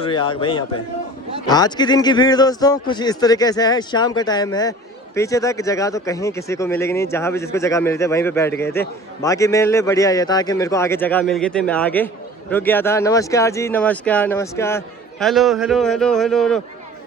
जरूर यार भाई यहाँ पे। आज के दिन की भीड़ दोस्तों कुछ इस तरीके से है। शाम का टाइम है, पीछे तक जगह तो कहीं किसी को मिलेगी नहीं, जहाँ भी जिसको जगह मिलती है वहीं पे बैठ गए थे। बाकी मेरे लिए बढ़िया ये था कि मेरे को आगे जगह मिल गई थी, मैं आगे रुक गया था। नमस्कार जी, नमस्कार नमस्कार, hello hello hello hello hello,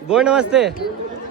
बोल नमस्ते,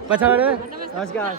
पहचान है, नमस्कार,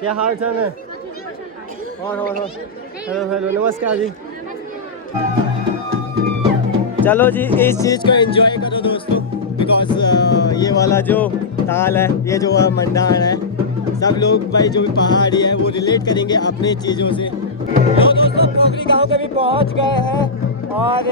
क्या हाल चाल है, और हेलो हेलो, नमस्कार जी। चलो जी, इस चीज़ को एंजॉय करो दोस्तों, बिकॉज ये वाला जो ताल है, ये जो मंडान है, सब लोग भाई जो भी पहाड़ी है वो रिलेट करेंगे अपने चीज़ों से। तो दोस्तों पोखरी गांव पे भी पहुंच गए हैं और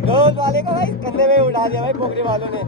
ढोल वाले को भाई कंधे में उड़ा दिया भाई पोखरी वालों ने।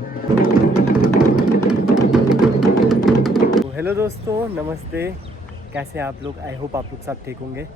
हेलो दोस्तों, नमस्ते, कैसे आप लोग? आई होप आप लोग सब ठीक होंगे।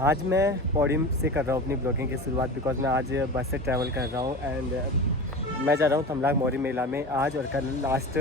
आज मैं पौड़ी से कर रहा हूँ अपनी ब्लॉगिंग की शुरुआत, बिकॉज मैं आज बस से ट्रैवल कर रहा हूँ एंड मैं जा रहा हूँ तमलाग मौरी मेला में। आज और कल लास्ट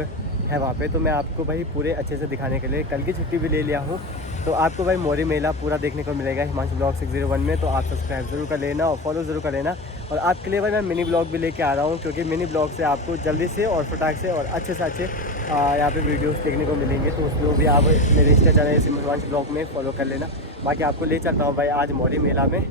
है वहाँ पे, तो मैं आपको भाई पूरे अच्छे से दिखाने के लिए कल की छुट्टी भी ले लिया हूँ, तो आपको भाई मौरी मेला पूरा देखने को मिलेगा हिमांशु ब्लॉग 601 में। तो आप सब्सक्राइब ज़रूर कर लेना और फॉलो ज़रूर कर लेना। और आपके लिए भाई मैं मिनी ब्लॉग भी लेके आ रहा हूँ, क्योंकि मिनी ब्लॉग से आपको जल्दी से और फटाक से और अच्छे से अच्छे यहाँ पे वीडियोस देखने को मिलेंगे। तो उसमें भी आप मेरे इंस्टा चैनल हिमांशु ब्लॉग में फॉलो कर लेना। बाकी आपको ले चलता हूँ भाई आज मौरी मेला में।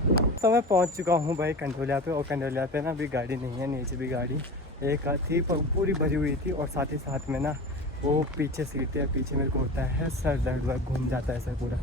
तो मैं पहुँच चुका हूँ भाई कंडोलिया पे, और कंडोलिया पे ना अभी गाड़ी नहीं है, नीचे भी गाड़ी एक थी पर पूरी भरी हुई थी, और साथ ही साथ में ना वो पीछे सीट है, पीछे मेरे को होता है सर दर्द, घूम जाता है सर पूरा।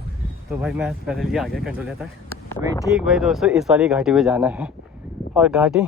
तो भाई मैं पैदल ही आ गया कंडोलिया तक। भाई ठीक भाई दोस्तों, इस वाली घाटी पे जाना है, और घाटी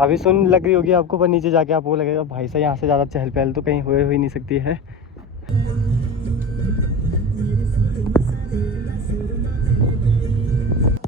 अभी सुन लग रही होगी आपको, पर नीचे जाके आपको लगेगा भाई साहब यहाँ से ज़्यादा चहल पहल तो कहीं हो ही नहीं सकती है।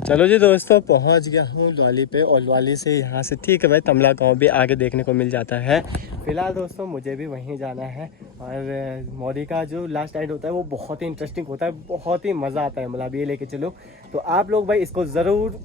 चलो जी दोस्तों, पहुंच गया हूँ लवाली पे, और लवाली से यहाँ से ठीक है भाई तमला गांव भी आगे देखने को मिल जाता है। फिलहाल दोस्तों मुझे भी वहीं जाना है, और मौरी का जो लास्ट राइड होता है वो बहुत ही इंटरेस्टिंग होता है, बहुत ही मज़ा आता है। मतलब ये लेके चलो, तो आप लोग भाई इसको ज़रूर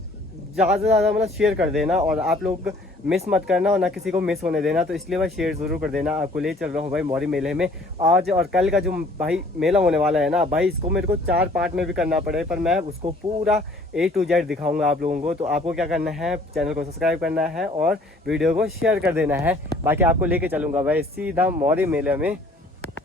ज़्यादा से ज़्यादा मतलब शेयर कर देना, और आप लोग मिस मत करना और ना किसी को मिस होने देना। तो इसलिए भाई शेयर ज़रूर कर देना। आपको ले चल रहा हूँ भाई मौरी मेले में आज और कल का जो भाई मेला होने वाला है ना भाई, इसको मेरे को 4 पार्ट में भी करना पड़े, पर मैं उसको पूरा A to Z दिखाऊंगा आप लोगों को। तो आपको क्या करना है, चैनल को सब्सक्राइब करना है और वीडियो को शेयर कर देना है। बाकी आपको लेके चलूँगा भाई सीधा मौरी मेले में।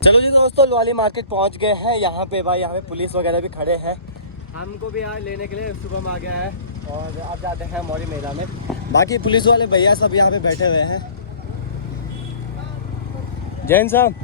चलो जी दोस्तों, लवाली मार्केट पहुँच गए हैं। यहाँ पे भाई यहाँ पे पुलिस वगैरह भी खड़े हैं, हमको भी यहाँ लेने के लिए सुबह में आ गया है, और अब जाते हैं मौरी मेला में। बाकी पुलिस वाले भैया सब यहाँ पे बैठे हुए हैं। जैन साहब,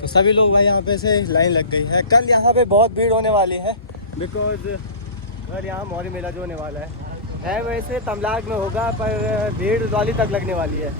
तो सभी लोग भाई यहाँ पे से लाइन लग गई है। कल यहाँ पे बहुत भीड़ होने वाली है, बिकॉज अगर यहाँ मौरी मेला जो होने वाला है वैसे तमलाग में होगा, पर भीड़ लवाली तक लगने वाली है।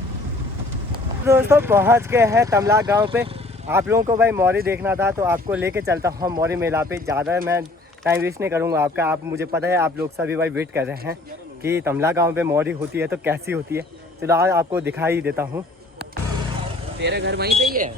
दोस्तों पहुँच गए हैं तमलाग गाँव पे। आप लोगों को भाई मौरी देखना था, तो आपको लेके चलता हूँ मौरी मेला पे। ज़्यादा मैं टाइम वेस्ट नहीं करूँगा आपका। आप मुझे पता है आप लोग सभी भाई वेट कर रहे हैं कि तमला गांव पे मौरी होती है तो कैसी होती है। चलो आज आपको दिखाई देता हूँ। तेरा घर वहीं पे ही है?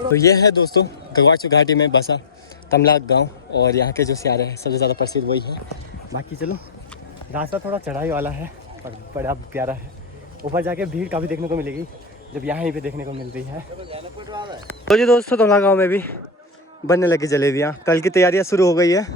तो ये है दोस्तों गगवाचू घाटी में बसा तमला गांव, और यहाँ के जो सियारे हैं सबसे ज़्यादा प्रसिद्ध वही है। बाकी चलो, रास्ता थोड़ा चढ़ाई वाला है पर बड़ा प्यारा है। ऊपर जाके भीड़ काफ़ी देखने को मिलेगी जब यहाँ पे देखने को मिल रही है। तो जी दोस्तों, तमला गाँव में भी बनने लगी जलेबियाँ, कल की तैयारियाँ शुरू हो गई है।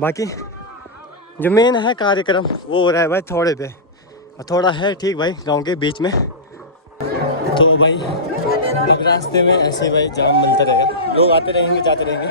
बाकी जो मेन है कार्यक्रम वो हो रहा है भाई थोड़े पे, और थोड़ा है ठीक भाई गांव के बीच में। तो भाई अब रास्ते में ऐसे भाई जाम मिलता रहेगा, लोग आते रहेंगे जाते रहेंगे,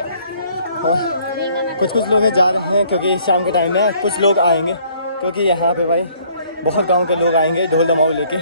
और कुछ लोग जा रहे हैं क्योंकि शाम के टाइम में कुछ लोग आएंगे, क्योंकि यहाँ पे भाई बहुत गांव के लोग आएंगे ढोल दमाऊ लेके।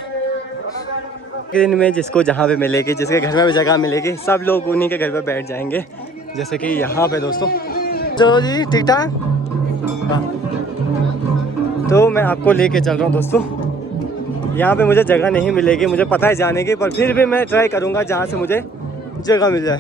दिन में जिसको जहाँ पे मिलेगी, जिसके घर में भी जगह मिलेगी, सब लोग उन्हीं के घर पे बैठ जाएंगे, जैसे कि यहाँ पे दोस्तों। चलो जी ठीक ठाक, तो मैं आपको लेके चल रहा हूँ दोस्तों। यहाँ पे मुझे जगह नहीं मिलेगी, मुझे पता है जाने की, पर फिर भी मैं ट्राई करूँगा जहाँ से मुझे जगह मिल जाए।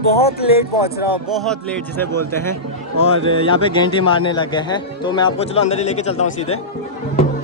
बहुत लेट पहुँच रहा हूँ, बहुत लेट जिसे बोलते हैं, और यहाँ पे घंटी मारने लग गए हैं। तो मैं आपको चलो अंदर ही लेके चलता हूँ सीधे।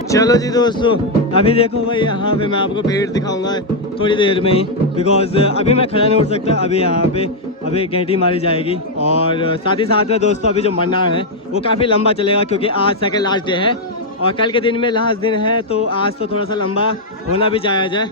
चलो जी दोस्तों, अभी देखो भाई यहाँ पे मैं आपको भीड़ दिखाऊंगा थोड़ी देर में ही, बिकॉज अभी मैं खड़ा नहीं उठ सकता। अभी यहाँ पे अभी घंटी मारी जाएगी, और साथ ही साथ में दोस्तों अभी जो मंडान है वो काफ़ी लंबा चलेगा, क्योंकि आज सेकंड लास्ट डे है और कल के दिन में लास्ट दिन है, तो आज तो थोड़ा सा लंबा होना भी जायज़ है।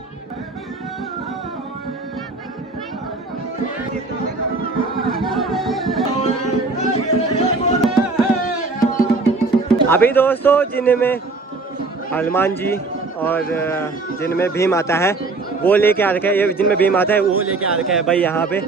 अभी दोस्तों जिनमें हनुमान जी और जिनमें भीम आता है वो लेके आ रखे हैं, ये जिनमें भीम आता है वो लेके आ रखे हैं भाई यहाँ पे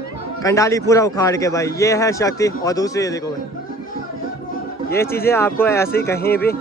कंडाली पूरा उखाड़ के भाई। ये है शक्ति। और दूसरी ये देखो भाई, ये चीज़ें आपको ऐसी कहीं भी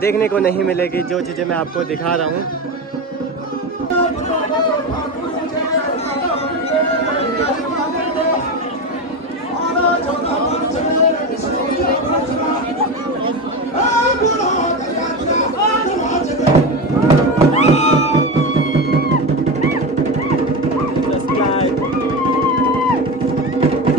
देखने को नहीं मिलेगी जो चीज़ें मैं आपको दिखा रहा हूँ।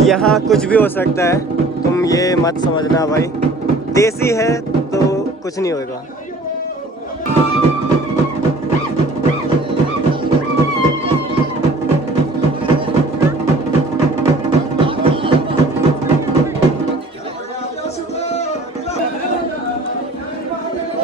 यहाँ कुछ भी हो सकता है, तुम ये मत समझना भाई। देसी है तो कुछ नहीं होगा।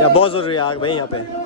या बहुत जरूरी है आग भाई यहाँ पे।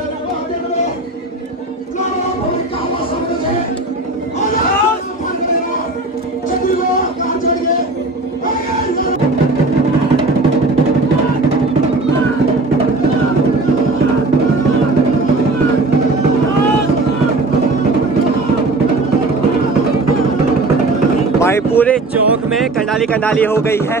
भाई पूरे चौक में कंडाली कंडाली हो गई है।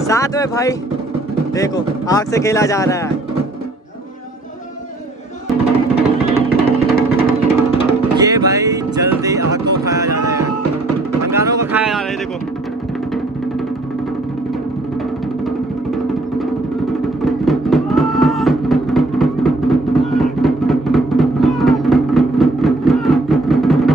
साथ में भाई देखो आग से खेला जा रहा है। ये भाई जल्दी आग को खाया जा रहा है, अंगारों को खाया जा रहा है। देखो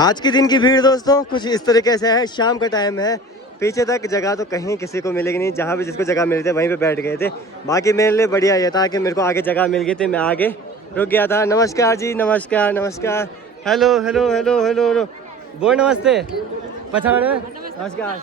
आज के दिन की भीड़ दोस्तों कुछ इस तरीके से है। शाम का टाइम है, पीछे तक जगह तो कहीं किसी को मिलेगी नहीं। जहाँ भी जिसको जगह मिली थी वहीं पे बैठ गए थे। बाकी मेरे लिए बढ़िया ये था कि मेरे को आगे जगह मिल गई थी, मैं आगे रुक गया था। नमस्कार जी, नमस्कार नमस्कार, hello hello hello hello hello, बोल नमस्ते, पहचान है, नमस्कार,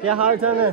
क्या हाल चाल है,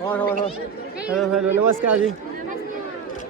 और हेलो हेलो, नमस्कार जी,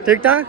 ठीक ठाक।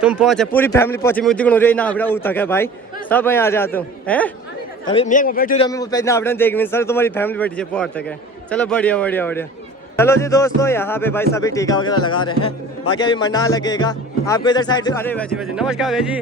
तुम पहुँचे, पूरी फैमिली पहुँची, मुझे हो रही ना अपना तक है भाई, सब यहाँ आ जाते हो हैं। अभी मैं बैठी हूँ ना अपना देख सर, तुम्हारी फैमिली बैठी है पहुँच तक है। चलो बढ़िया बढ़िया बढ़िया। चलो जी दोस्तों, यहाँ पे भाई सभी टीका वगैरह लगा रहे हैं, बाकी अभी मंडा लगेगा आपको इधर साइड। अरे भाई जी, नमस्कार भाई जी,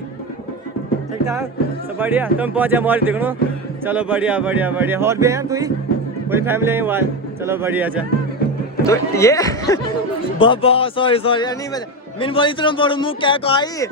ठीक ठाक सब बढ़िया। तुम पहुँचे हमारी देखो, चलो बढ़िया बढ़िया बढ़िया। और भी है कोई पूरी फैमिली है वाल, चलो बढ़िया। अच्छा तो ये बाबा सॉरी सॉरी नहीं मिन बोली तो बड़ू मुंह क्या कोई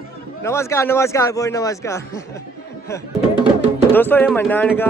नमस्कार नमस्कार बोल नमस्कार। दोस्तों ये मंडान का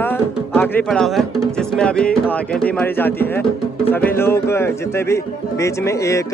आखिरी पड़ाव है जिसमें अभी गेंदी मारी जाती है। सभी लोग जितने भी बीच में एक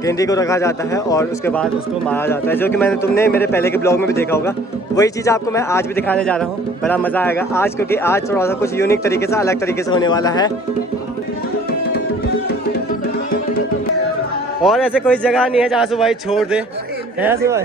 गेंदी को रखा जाता है और उसके बाद उसको मारा जाता है, जो कि तुमने मेरे पहले के ब्लॉग में भी देखा होगा। वही चीज़ आपको मैं आज भी दिखाने जा रहा हूँ। बड़ा मज़ा आएगा आज, क्योंकि आज थोड़ा सा कुछ यूनिक तरीके से अलग तरीके से होने वाला है। और ऐसे कोई जगह नहीं है जहाँ से भाई छोड़ दे है भाई।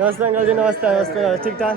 नमस्ते अंकल जी, नमस्ते नमस्ते, ठीक ठाक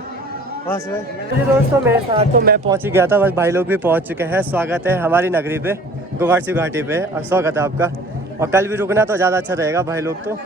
बस भाई जी। दोस्तों मेरे साथ तो मैं पहुँच ही गया था, बस भाई लोग भी पहुँच चुके हैं। स्वागत है हमारी नगरी पे, गोगाची घाटी पे, और स्वागत है आपका। और कल भी रुकना तो ज़्यादा अच्छा रहेगा, भाई लोग तो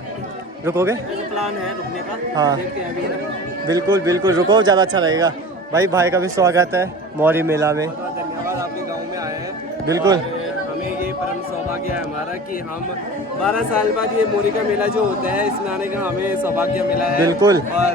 रुकोगे? प्लान है रुकने का। हाँ बिल्कुल बिल्कुल रुको, ज़्यादा अच्छा रहेगा। भाई का भी स्वागत है मौरी मेला में। धन्यवाद, आपके गांव में आए हैं। बिल्कुल हमें ये परम सौभाग्य है हमारा कि हम 12 साल बाद ये मोरी का मेला जो होता है इसमें आने का हमें सौभाग्य मिला है। बिल्कुल। और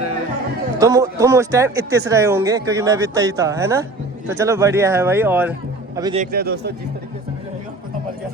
तुम उस टाइम इतने से रहे होंगे क्योंकि मैं भी इतना ही था, है ना? तो चलो बढ़िया है भाई। और अभी देखते हैं दोस्तों जिस तरीके से रहेगा पता पड़ गया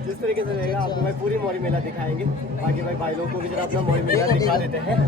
जिस तरीके से रहेगा आपको भाई पूरी मोरी मेला दिखाएंगे। बाकी भाई लोगों को भी जरा अपना मोरी मेला दिखा देते हैं।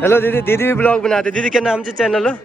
हेलो दीदी, दीदी भी ब्लॉग बनाते। दीदी क्या नाम से चैनल हो?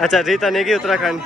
अच्छा रीता नेगी उत्तराखंड।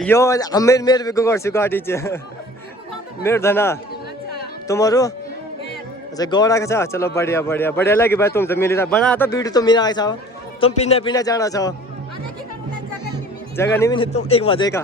यो हमें मेरे भी गोगड़ से गाड़ी चे मेरे धना तुम्हारो अच्छा गौड़ा का था। चलो बढ़िया बढ़िया बढ़िया लगी भाई, तुम तो मिली था बना था वीडियो तो मेरा आया तुम पीने जाना चाहो जगह नहीं भी तो एक बार देखा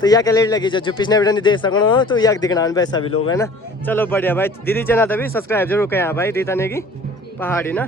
तो यह क्या लेट लगी जो पिछले वीडियो नहीं देख सको तो यह दिखना वैसा भी लोग है ना। चलो बढ़िया भाई, दीदी चैनल तभी सब्सक्राइब जरूर करें भाई, रीता नेगी पहाड़ी ना।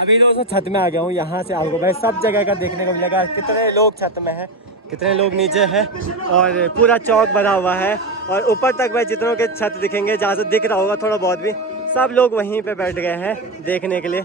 अभी दोस्तों छत में आ गया हूँ, यहाँ से आपको भाई सब जगह का देखने को मिलेगा। कितने लोग छत में हैं, कितने लोग नीचे हैं, और पूरा चौक भरा हुआ है। और ऊपर तक भाई जितनों के छत दिखेंगे, जहाँ से दिख रहा होगा थोड़ा बहुत भी, सब लोग वहीं पे बैठ गए हैं देखने के लिए।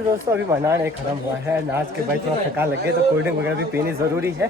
दोस्तों अभी मनान एक खत्म हुआ है, नाच के भाई थोड़ा थकान लग गए तो कोल्ड ड्रिंक वगैरह भी पीनी ज़रूरी है,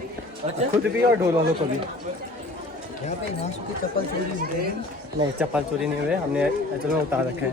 खुद भी और दो लोगों को भी। यहाँ पे चप्पल चोरी हुए? नहीं चप्पल चोरी नहीं हुए, हमने चलो उतार रखे हैं।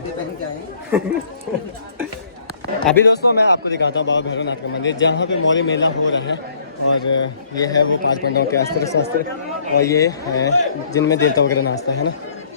अभी दोस्तों मैं आपको दिखाता हूँ बाबा भैरवनाथ का मंदिर, जहाँ पे मौर्य मेला हो रहा है। और ये है वो 5 पंडाओं के अस्त्र शस्त्र, और ये है जिनमें देवता वगैरह नाचता है ना।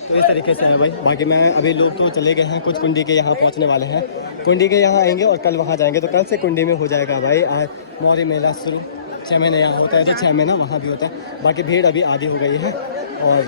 तो इस तरीके से है भाई। बाकी मैं अभी लोग तो चले गए हैं, कुछ कुंडी के यहाँ पहुँचने वाले हैं, कुंडी के यहाँ आएंगे और कल वहाँ जाएंगे। तो कल से कुंडी में हो जाएगा भाई मौर्य मेला शुरू। 6 महीने यहाँ होता है तो 6 महीना वहाँ भी होता है। बाकी भीड़ अभी आधी हो गई है और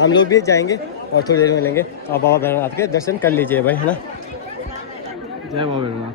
हम लोग भी जाएंगे और थोड़ी देर में मिलेंगे। आप बाबा भैरवनाथ के दर्शन कर लीजिए भाई, है ना। जय बाबा भैरवनाथ।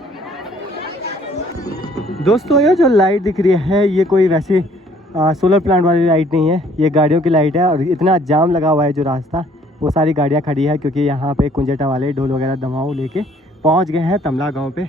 दोस्तों ये जो लाइट दिख रही है ये कोई वैसे सोलर प्लांट वाली लाइट नहीं है, ये गाड़ियों की लाइट है। और इतना जाम लगा हुआ है जो रास्ता, वो सारी गाड़ियाँ खड़ी है क्योंकि यहाँ पे कुंजेटा वाले ढोल वगैरह दमाऊ लेके पहुँच गए हैं तमला गांव पे।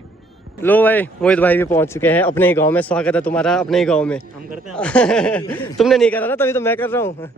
लो भाई मोहित भाई भी पहुँच चुके हैं अपने ही गांव में। स्वागत है तुम्हारा अपने ही गांव में। हम करते हैं तुमने नहीं करा ना, तभी तो मैं कर रहा हूँ।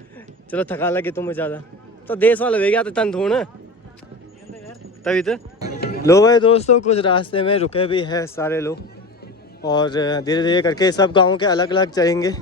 चलो थकान लगी तुम्हें ज़्यादा तो देश वाले हो गया तो तन धूण तभी तो। लो भाई दोस्तों कुछ रास्ते में रुके भी हैं सारे लोग, और धीरे धीरे करके सब गाँव के अलग अलग जाएंगे।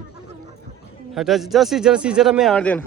हटा जरा जरा मैं आड़ देना।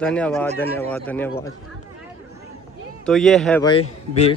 धन्यवाद धन्यवाद धन्यवाद। तो ये है भाई भीड़,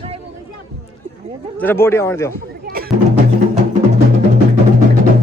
जरा बॉडी आड़ दो।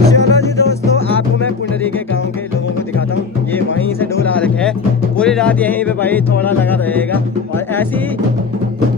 चलो जी दोस्तों आपको मैं पुंडरी के गांव के लोगों को दिखाता हूँ। ये वहीं से ढोल आ रखे है, पूरी रात यहीं पे भाई थोड़ा लगा रहेगा, और ऐसी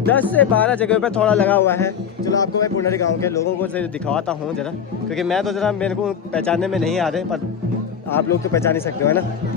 10 से 12 जगह पे थोड़ा लगा हुआ है। चलो आपको मैं पुंडरी गांव के लोगों को दिखाता हूँ जरा, क्योंकि मैं तो जरा मेरे को पहचानने में नहीं आ रहे, पर आप लोग तो पहचान ही सकते हो, है ना।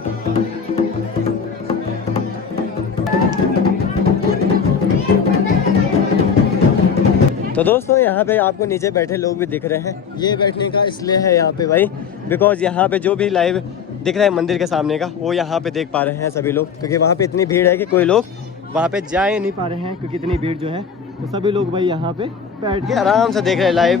तो दोस्तों यहाँ पे आपको नीचे बैठे लोग भी दिख रहे हैं। ये बैठने का इसलिए है यहाँ पे भाई, बिकॉज यहाँ पे जो भी लाइव दिख रहा है मंदिर के सामने का, वो यहाँ पे देख पा रहे हैं सभी लोग, क्योंकि वहाँ पे इतनी भीड़ है कि कोई लोग वहाँ पे जा ही नहीं पा रहे हैं, क्योंकि इतनी भीड़ जो है। तो सभी लोग भाई यहाँ पे बैठ के आराम से देख रहे हैं लाइव।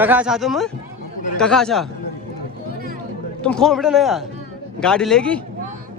कखा चाह तुम, कखा चाह तुम खो बेटा नया गाड़ी लेगी,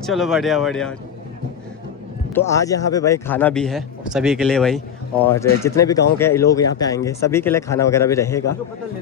चलो बढ़िया बढ़िया। तो आज यहाँ पे भाई खाना भी है सभी के लिए भाई, और जितने भी गांव के लोग यहाँ पे आएंगे सभी के लिए खाना वगैरह भी रहेगा।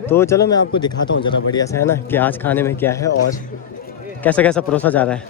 तो चलो मैं आपको दिखाता हूँ ज़रा बढ़िया से, है ना, कि आज खाने में क्या है और कैसा कैसा परोसा जा रहा है।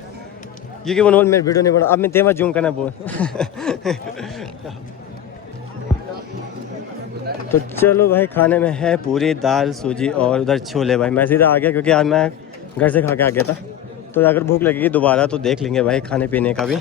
क्योंकि वो मेरे वीडियो नहीं बना, अब मैं तेमा जूम करना बोल। तो चलो भाई, खाने में है पूरी दाल सूजी और उधर छोले। भाई मैं सीधा आ गया क्योंकि आज मैं घर से खा के आ गया था, तो अगर भूख लगेगी दोबारा तो देख लेंगे भाई खाने पीने का भी।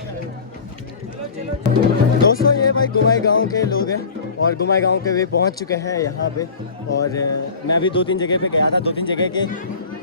दोस्तों ये भाई गुमाई गांव के लोग हैं और गुमाई गांव के भी पहुंच चुके हैं यहाँ पे। और मैं अभी 2-3 जगह पे गया था, 2-3 जगह के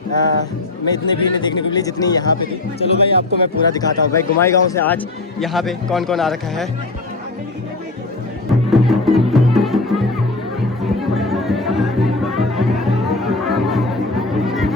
मैं इतने भीड़ नहीं देखने को मिली जितनी यहाँ पे थी। चलो भाई आपको मैं पूरा दिखाता हूँ भाई गुमाई गांव से आज यहाँ पे कौन कौन आ रखा है।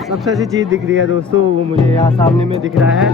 सबसे अच्छी चीज़ दिख रही है दोस्तों वो मुझे यहाँ सामने में दिख रहा है,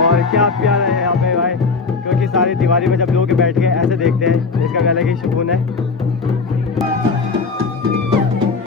और क्या प्यारा है यहाँ पे भाई, क्योंकि सारी दीवारी में जब लोग बैठ के ऐसे देखते हैं इसका अलग ही सुकून है।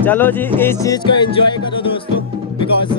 चलो जी इस चीज़ को एंजॉय करो दोस्तों, बिकॉज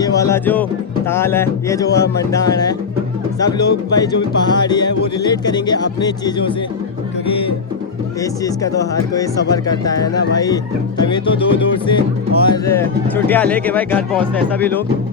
ये वाला जो ताल है, ये जो मंडाण है, सब लोग भाई जो भी पहाड़ी है वो रिलेट करेंगे अपने चीज़ों से, क्योंकि इस चीज़ का तो हर कोई सफ़र करता है ना भाई, तभी तो दूर दूर से और छुट्टियाँ लेके भाई घर पहुँचते हैं सभी लोग।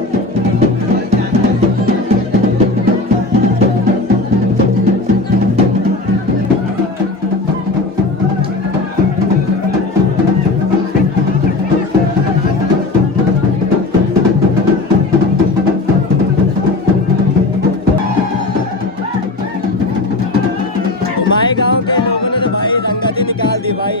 भाई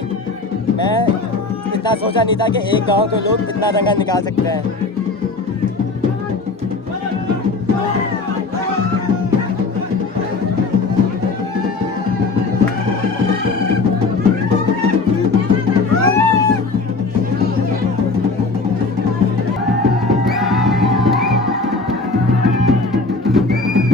मैं इतना सोचा नहीं था कि एक गांव के लोग इतना रंगा निकाल सकते हैं।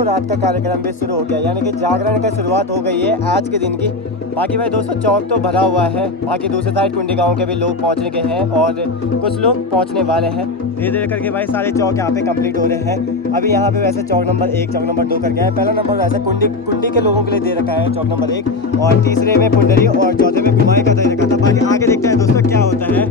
रात का कार्यक्रम भी शुरू हो गया, यानी कि जागरण का शुरुआत हो गई है आज के दिन की। बाकी भाई दोस्तों चौक तो भरा हुआ है, बाकी दूसरे साइड कुंडी गांव के भी लोग पहुंचने के हैं और कुछ लोग पहुंचने वाले हैं। धीरे धीरे करके भाई सारे चौक यहाँ पे कंप्लीट हो रहे हैं। अभी यहाँ पे वैसे चौक नंबर 1 चौक नंबर 2 करके है। पहला नंबर वैसे कुंडी के लोगों के लिए दे रखा है चौक नंबर 1, और तीसरे में पुंडरी और चौथे में गुमाई का दे रखा था। बाकी आगे देखते हैं दोस्तों क्या होता है।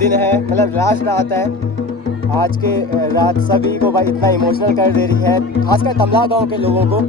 दिन है, मतलब लास्ट रात है आज के। रात सभी को भाई इतना इमोशनल कर दे रही है, खासकर तमला गांव के लोगों को,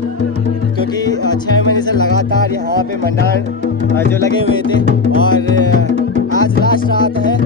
क्योंकि 6 महीने से लगातार यहाँ पे मंडार जो लगे हुए थे और आज लास्ट रात है,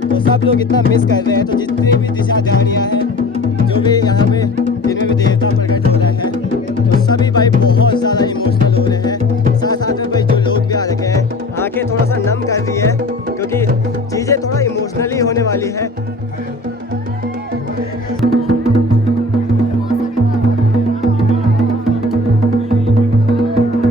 तो सब लोग इतना मिस कर रहे हैं। तो जितनी भी दिशा ध्यानियाँ हैं, जो भी यहाँ पे जिनमें भी देवता प्रकट हो रहे हैं, तो सभी भाई बहुत ज़्यादा इमोशनल हो रहे हैं। साथ साथ में भाई जो लोग भी आ रखे हैं, आंखें थोड़ा सा नम कर रही है, क्योंकि चीज़ें थोड़ा इमोशनली होने वाली है।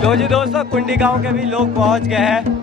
तो जी दोस्तों कुंडी गांव के भी लोग पहुंच गए हैं।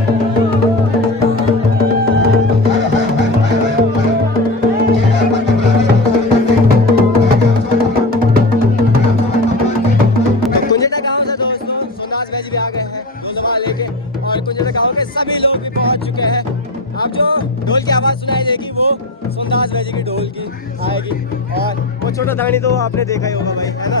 ढोल की आएगी। और वो छोटा दानी तो आपने देखा ही होगा भाई, है ना।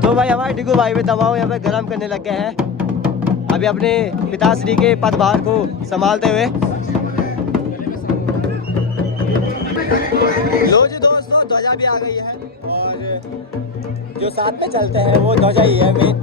तो भाई हमारे टिकू भाई भी तवाओ यहाँ पे गर्म करने लग गए हैं अभी अपने पिताश्री के पदभार को संभालते हुए। लो जी दोस्तों, ध्वजा भी आ गई है और जो साथ में चलते हैं वो ध्वजा ही है मेन।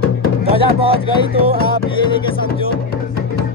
ध्वजा पहुंच गई तो आप ये लेके समझो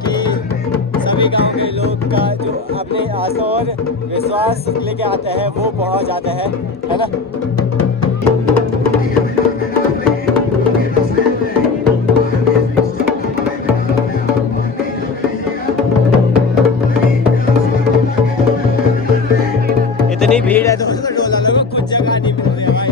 कि सभी गांव के लोग का जो अपने आस्था और विश्वास लेके आते हैं वो पहुंच जाते हैं, है ना। इतनी भीड़ है दोस्तों, ढोल वालों को कुछ जगह नहीं मिल रही है भाई।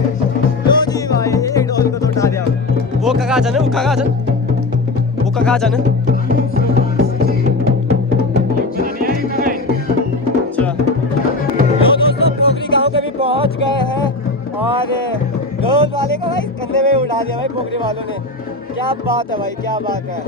लो जी भाई, एक ढोल को तो उठा दिया। वो कहाँ जाने, वो कहाँ जाने, वो कहाँ जाने। अच्छा लो दोस्तों, पोखरी गांव के भी पहुंच गए हैं और ढोल वाले को भाई कंधे में उठा दिया भाई पोखरी वालों ने। क्या बात है भाई, क्या बात है,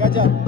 गजब।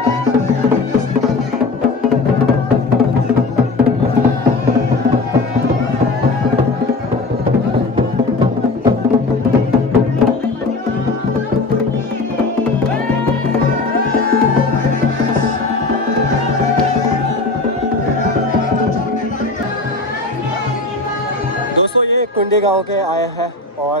कुंडी गांव के आए हैं और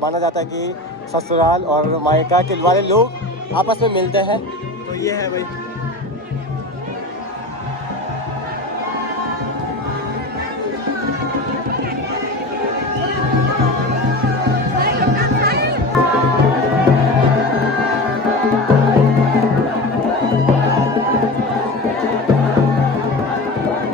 माना जाता है कि ससुराल और मायका के वाले लोग आपस में मिलते हैं, तो ये है भाई।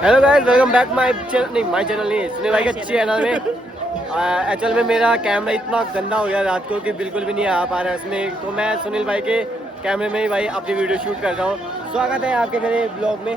Hello guys, welcome back my channel. नहीं, माय चैनल नहीं, सुनील भाई के चैनल में। एक्चुअल में मेरा कैमरा इतना गंदा हो गया रात को कि बिल्कुल भी नहीं आ पा रहा है उसमें, तो मैं सुनील भाई के कैमरे में ही भाई अपनी वीडियो शूट कर रहा हूँ। स्वागत है आपके मेरे ब्लॉग में,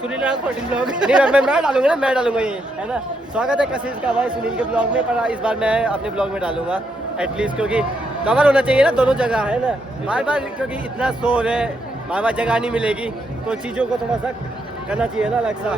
सुनील राज 14 ब्लॉग। नहीं, मैं डालूंगा ना, मैं डालूंगा ये, है ना। स्वागत है कशिश का भाई सुनील के ब्लॉग में, पर इस बार मैं अपने ब्लॉग में डालूंगा एटलीस्ट, क्योंकि कवर होना चाहिए ना दोनों जगह, है ना। बार बार क्योंकि इतना शोर है, बार बार जगह नहीं मिलेगी, तो चीज़ों को थोड़ा सा करना चाहिए ना अलग सा,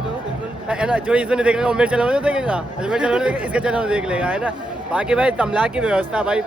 है ना। जो इसने देखेगा वो मेरे चैनल में देखेगा, मेरे चैनल में इसके चैनल में देख लेगा, है ना। बाकी भाई तमला की व्यवस्था भाई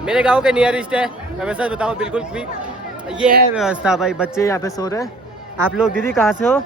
मेरे गांव के नियरेस्ट है, मैं वैसा बताऊँ बिल्कुल भी ये है व्यवस्था भाई। बच्चे यहाँ पे सो रहे हैं। आप लोग दीदी कहाँ से हो,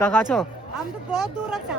कहाँ से हो? हम तो बहुत दूर रखा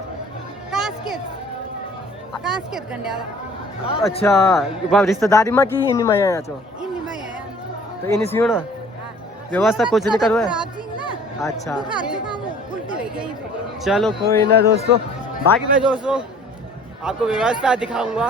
कास्केट गंड्याला। अच्छा, रिश्तेदारी में की इन में आया छो, इन में है तो इन सियो ना व्यवस्था कुछ नहीं करवा है। अच्छा चलो कोई ना दोस्तों। बाकी मैं दोस्तों आपको व्यवस्था दिखाऊंगा,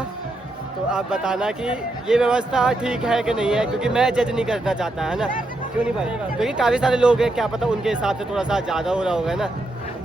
तो आप बताना कि ये व्यवस्था ठीक है कि नहीं है, क्योंकि मैं जज नहीं करना चाहता, है ना। क्यों नहीं भाई, क्योंकि काफ़ी सारे लोग हैं, क्या पता उनके हिसाब से थोड़ा सा ज़्यादा हो रहा होगा ना।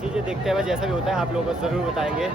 चीज़ें देखते हुए जैसा भी होता है आप लोगों को ज़रूर बताएंगे।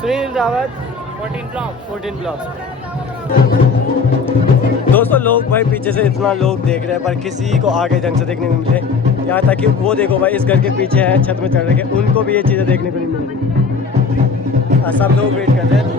सुनील रावत 14 ब्लॉग। भाई पीछे से इतना लोग देख रहे हैं पर किसी को आगे ढंग से देखने को मिले। यहाँ तक कि वो देखो भाई इस घर के पीछे है छत में चढ़ रखे, उनको भी ये चीज़ें देखने को नहीं मिल रही। सब लोग वेट कर रहे हैं।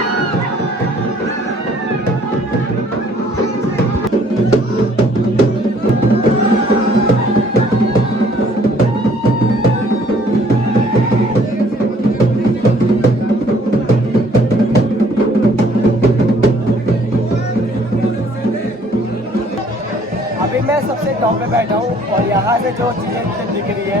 अभी मैं सबसे टॉप पे बैठा हूँ और यहाँ से जो चीज़ें मुझे दिख रही है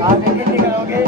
आप यकीन नहीं करोगे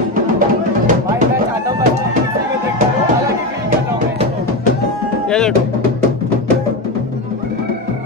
भाई। मैं चाहता हूँ बस किसी को देख कर अलग ही फील कर रहा हूँ मैं इसको। ये देखो,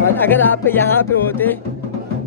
और अगर आप यहाँ पे होते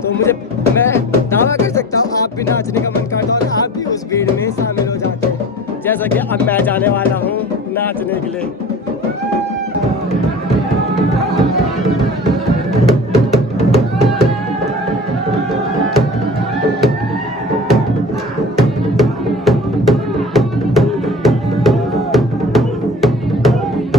तो मैं दावा कर सकता हूँ आप भी नाचने का मन करता और आप भी उस भीड़ में शामिल हो जाते हैं, जैसा कि अब मैं जाने वाला हूँ नाचने के लिए।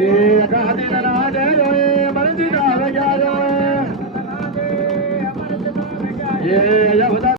ये गादी ना दे रोए मर्जी ना लगा रोए ये